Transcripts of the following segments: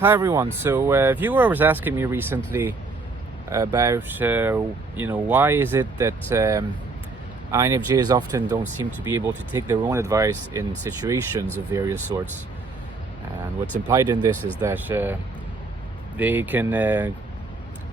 Hi everyone. So a viewer was asking me recently about why is it that INFJs often don't seem to be able to take their own advice in situations of various sorts. And what's implied in this is that they can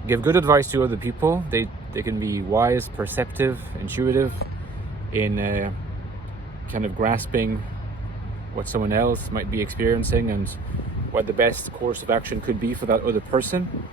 give good advice to other people. They can be wise, perceptive, intuitive in kind of grasping what someone else might be experiencing and what the best course of action could be for that other person.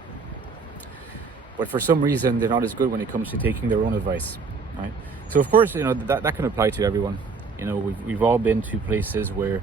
But for some reason, they're not as good when it comes to taking their own advice, right? So of course, that can apply to everyone. We've all been to places where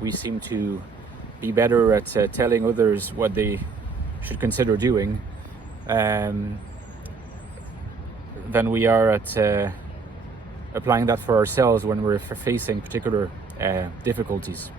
we seem to be better at telling others what they should consider doing than we are at applying that for ourselves when we're facing particular difficulties.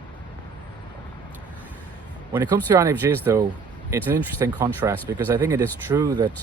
When it comes to INFJs, though, it's an interesting contrast, because I think it is true that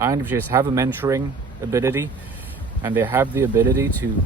INFJs have a mentoring ability, and they have the ability to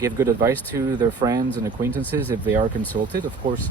give good advice to their friends and acquaintances if they are consulted. Of course,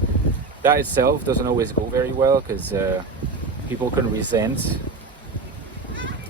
that itself doesn't always go very well, because people can resent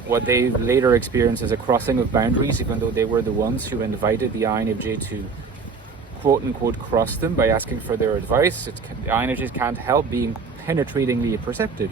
what they later experience as a crossing of boundaries, even though they were the ones who invited the INFJ to quote-unquote cross them by asking for their advice. The INFJs can't help being penetratingly perceptive,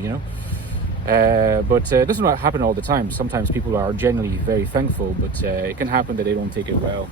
but it doesn't happen all the time. Sometimes people are genuinely very thankful, but it can happen that they don't take it well.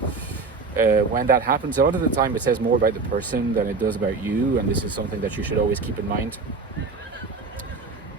When that happens, a lot of the time it says more about the person than it does about you, and this is something that you should always keep in mind.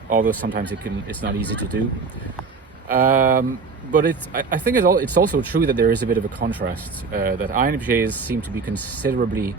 Although sometimes it's not easy to do. But I think it's also true that there is a bit of a contrast, that INFJs seem to be considerably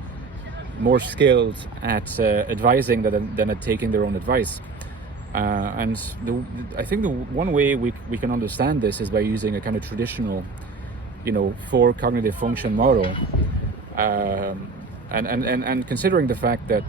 more skilled at advising than at taking their own advice. And I think the one way we can understand this is by using a kind of traditional, 4 cognitive function model, and considering the fact that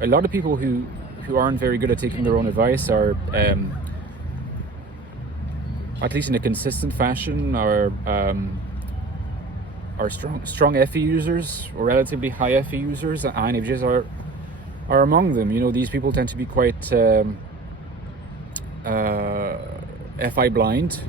a lot of people who aren't very good at taking their own advice are at least in a consistent fashion, are strong FE users or relatively high FE users. INFJs are among them. These people tend to be quite FI blind.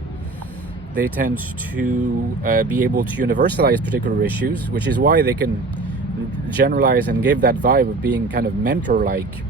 They tend to be able to universalize particular issues, which is why they can generalize and give that vibe of being kind of mentor-like,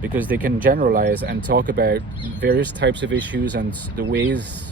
because they can generalize and talk about various types of issues and the ways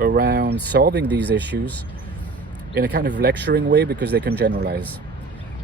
around solving these issues in a kind of lecturing way, because they can generalize.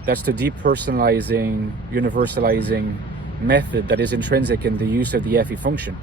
That's the depersonalizing, universalizing method that is intrinsic in the use of the FE function.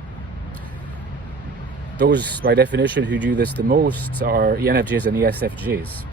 Those, by definition, who do this the most are ENFJs and ESFJs.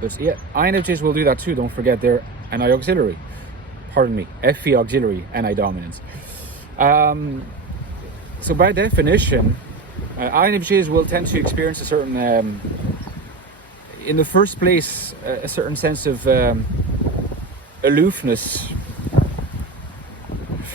But INFJs will do that too. Don't forget they're NI auxiliary. FE auxiliary, NI dominance. So by definition, INFJs will tend to experience a certain, in the first place, a certain sense of aloofness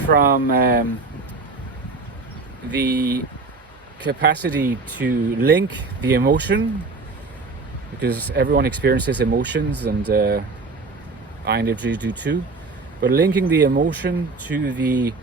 from the capacity to link the emotion, because everyone experiences emotions, and INFJs do too, but linking the emotion to the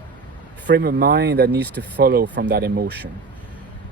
frame of mind that needs to follow from that emotion.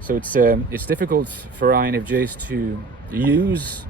So it's difficult for INFJs to use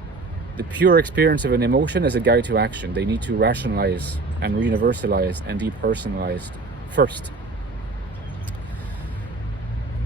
the pure experience of an emotion as a guide to action. They need to rationalize and universalize and depersonalize first.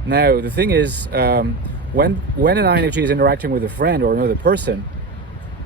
Now, the thing is, when an INFJ is interacting with a friend or another person,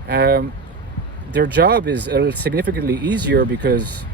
their job is significantly easier, because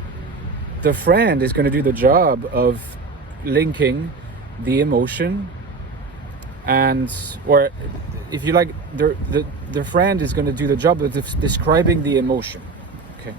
the friend is going to do the job of linking the emotion, or if you like, the friend is going to do the job of describing the emotion. Okay.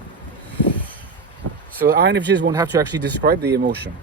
So INFJs won't have to actually describe the emotion.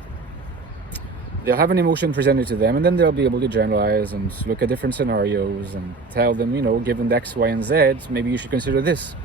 They'll have an emotion presented to them, and then they'll be able to generalize and look at different scenarios and tell them, given X, Y, and Z, maybe you should consider this.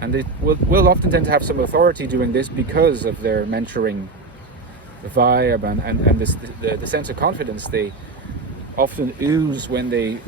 And they will often tend to have some authority doing this because of their mentoring vibe and the sense of confidence they often ooze when they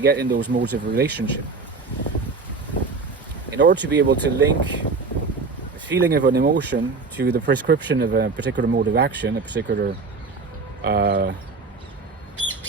get in those modes of relationship. In order to be able to link feeling of an emotion to the prescription of a particular mode of action, a particular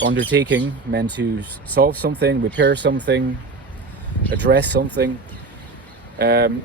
undertaking meant to solve something, repair something, address something. The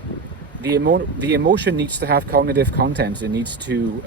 emotion needs to have cognitive content. It needs to,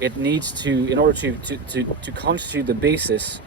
in order to constitute the basis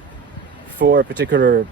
for a particular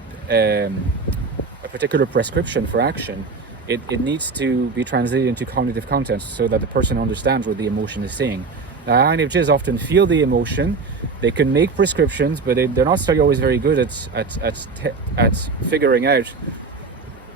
prescription for action, it needs to be translated into cognitive content so that the person understands what the emotion is saying. Now, INFJs often feel the emotion. They can make prescriptions, but they're not necessarily always very good at figuring out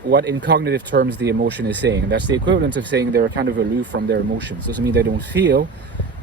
what in cognitive terms the emotion is saying. That's the equivalent of saying they're kind of aloof from their emotions. Doesn't mean they don't feel.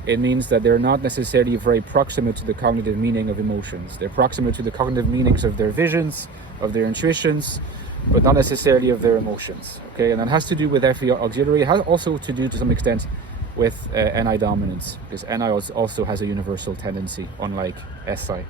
It means that they're not necessarily very proximate to the cognitive meaning of emotions. They're proximate to the cognitive meanings of their visions, of their intuitions, but not necessarily of their emotions. Okay, and that has to do with FE auxiliary. It has also to do to some extent with NI dominance, because NI also has a universal tendency, unlike SI.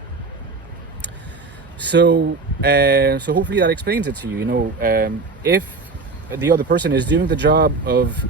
So hopefully that explains it to you. You know, if the other person is doing the job of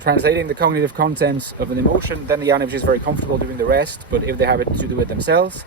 translating the cognitive contents of an emotion, then the INFJ is very comfortable doing the rest. But if they have it to do it themselves,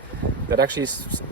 that actually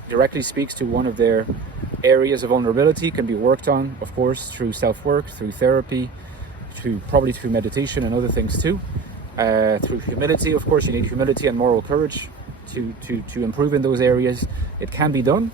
directly speaks to one of their areas of vulnerability, can be worked on, of course, through self-work, through therapy, probably through meditation and other things too. Through humility, of course, you need humility and moral courage to improve in those areas. It can be done,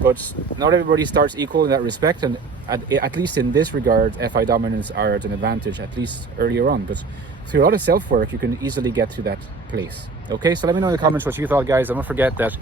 but not everybody starts equal in that respect, and at least in this regard, FI dominants are at an advantage, at least earlier on. But through a lot of self-work, you can easily get to that place. Okay, so let me know in the comments what you thought, guys. And don't forget that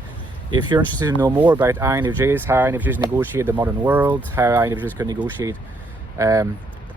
if you're interested to know more about INFJs, how INFJs negotiate the modern world, how INFJs can negotiate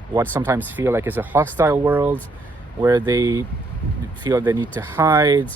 what sometimes feel like is a hostile world, where they feel they need to hide,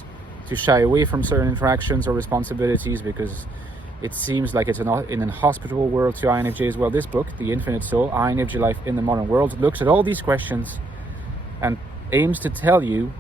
to shy away from certain interactions or responsibilities because it seems like it's an inhospitable world to INFJs. Well, this book, The Infinite Soul, INFJ Life in the Modern World, looks at all these questions and aims to tell you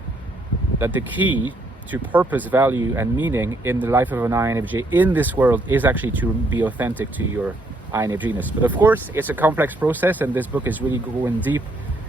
that the key to purpose, value, and meaning in the life of an INFJ in this world is actually to be authentic to your INFJ-ness. But of course, it's a complex process, and this book is really going deep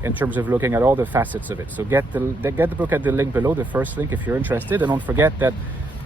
in terms of looking at all the facets of it. So get the book at the link below, the first link, if you're interested. And don't forget that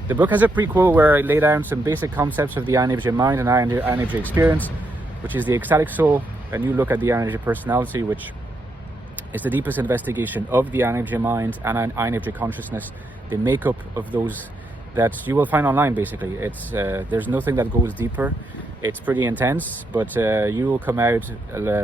the book has a prequel where I lay down some basic concepts of the INFJ mind and INFJ experience, which is the Ecstatic Soul, a new look at the INFJ personality, which is the deepest investigation of the INFJ mind and INFJ consciousness, the makeup of those that you will find online. Basically, it's there's nothing that goes deeper. It's pretty intense, but you will come out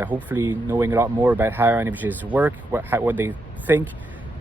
hopefully knowing a lot more about how INFJs work, what they think,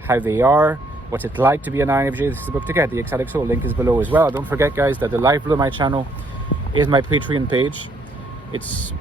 how they are, what's it like to be an INFJ. This is the book to get, the Ecstatic Soul. Link is below as well. Don't forget, guys, that the live below my channel is my Patreon page. It's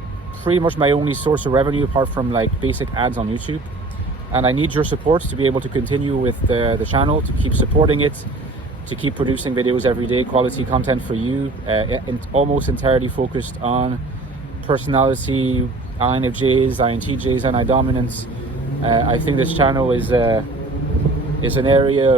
pretty much my only source of revenue apart from like basic ads on YouTube. And I need your support to be able to continue with the channel, to keep supporting it, to keep producing videos every day, quality content for you, almost entirely focused on personality, INFJs, INTJs, NI dominance. I think this channel is an area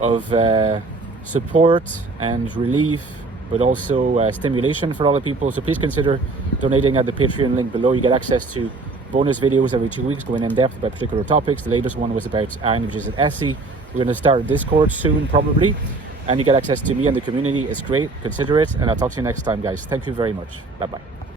of support and relief, but also stimulation for other people. So please consider donating at the Patreon link below. You get access to bonus videos every 2 weeks going in depth about particular topics. The latest one was about INFJs at SE. We're going to start a Discord soon, probably, and you get access to me and the community. It's great. Consider it, and I'll talk to you next time, guys. Thank you very much. Bye-bye.